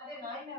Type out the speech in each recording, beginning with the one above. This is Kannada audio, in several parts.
ಅದೇ ನಾಯಿನೇ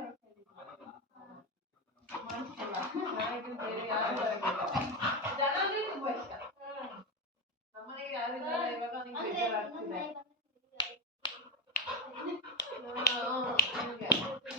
ನಾಯಿಗೆ ಬೇರೆ ಯಾರು ಜನ ಅಂದ್ರೆ ತುಂಬಾ ಇಷ್ಟ. ನಮ್ಮನೆಗೆ ಯಾರು ಇದ್ದಾರೆ ಇವಾಗ ನಿಮ್ಗೆ ಬೇಜಾರಾಗ್ತಿದೆ.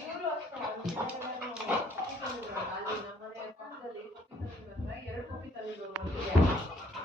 ಇವರು ಅಷ್ಟೇ ಅಲ್ಲಿ ನಮ್ಮನೆ ಪಕ್ಕದಲ್ಲಿ ಪಪ್ಪಿ ತಂದಿದ್ರೆ 2 ಪಪ್ಪಿ ತಂದಿದ್ರು ಒಟ್ಟಿಗೆ.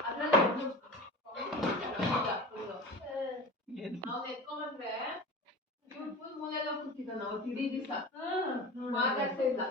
ಅದ್ರಲ್ಲಿ ಅವ್ನು ಎತ್ಕೊಂಡ್ಬಂದ್ರೆ ಇವ್ನು ಫುಲ್ ಮೂಲೆಲ್ಲ ಕೂತಿದ್ದ. ನಾವು ಇಡೀ ದಿವಸ ಮಾತಾಡ್ತಾ ಇಲ್ಲ.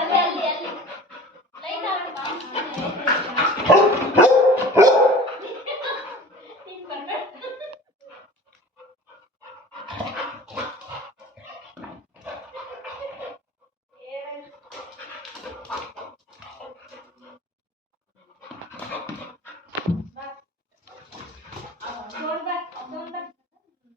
ಅಲ್ಲಿ